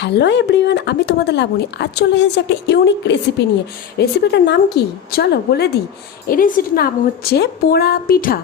Hello everyone, আমি তোমাদের লাবণী। আজ চলে এসেছি একটা ইউনিক রেসিপি নিয়ে। রেসিপিটার নাম কি চলো বলে দিই। এই রেসিপিটার নাম হচ্ছে পোড়া পিঠা।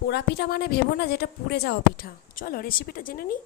পোড়া পিঠা মানে ভেবো না যেটা পুড়ে যাওয়া পিঠা। চলো রেসিপিটা জেনে নিই।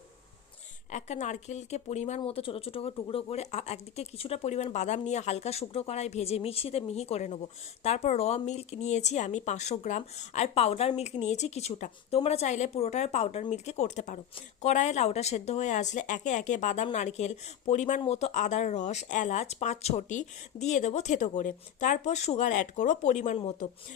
একটা নারকেলকে পরিমাণ মতো ছোটো ছোটো করে টুকরো করে একদিকে কিছুটা পরিমাণ বাদাম নিয়ে হালকা শুকনো কড়াই ভেজে মিক্সিতে মিহি করে নেবো। তারপর মিল্ক নিয়েছি আমি 500 গ্রাম, আর পাউডার মিল্ক নিয়েছি কিছুটা। তোমরা চাইলে পুরোটার পাউডার মিল্কে করতে পারো। কড়াইয়ে লাউটা সেদ্ধ হয়ে আসলে একে একে বাদাম, নারকেল, পরিমাণ মতো আদার রস, এলাচ 5-6টি দিয়ে দেবো থেতো করে। তারপর সুগার অ্যাড করবো পরিমাণ মতো।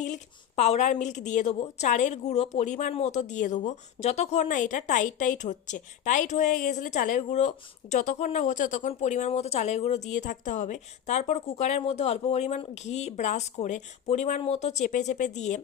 মিল্ক, পাউডার মিল্ক দিয়ে দেবো। চালের গুঁড়ো পরিমাণ মতো দিয়ে দেবো, যতক্ষণ না এটা টাইট টাইট হচ্ছে। টাইট হয়ে গেছলে চালের গুঁড়ো যতক্ষণ না হচ্ছে ততক্ষণ পরিমাণ মতো চালের গুঁড়ো দিয়ে থাকতে হবে। তারপর কুকারের মধ্যে অল্প পরিমাণ ঘি ব্রাশ করে পরিমাণ মতো চেপে চেপে দিয়ে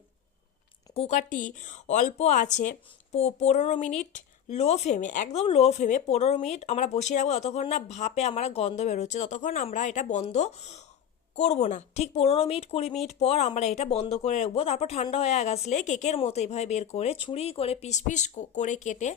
কুকারটি অল্প আছে 15 মিনিট লো ফ্লেমে, একদম লো ফ্লেমে 15 মিনিট আমরা বসিয়ে রাখবো। ততক্ষণ না ভাপে আমরা গন্ধ বেরোচ্ছে ততক্ষণ আমরা এটা বন্ধ করবো না। ঠিক 15 মিনিট 20 মিনিট পর আমরা এটা বন্ধ করে রাখবো। তারপর ঠান্ডা হয়ে আসলে কেকের মতো এভাবে বের করে ছুরি করে পিস পিস করে কেটে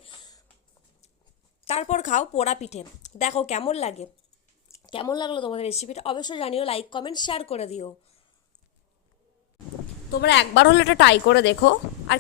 তারপর খাও পোড়া পিঠে। দেখো কেমন লাগে। কেমন লাগলো তোমাদের রেসিপিটা অবশ্যই জানিও, লাইক কমেন্ট শেয়ার করে দিও। তোমরা একবার হলে এটা ট্রাই করে দেখো। আর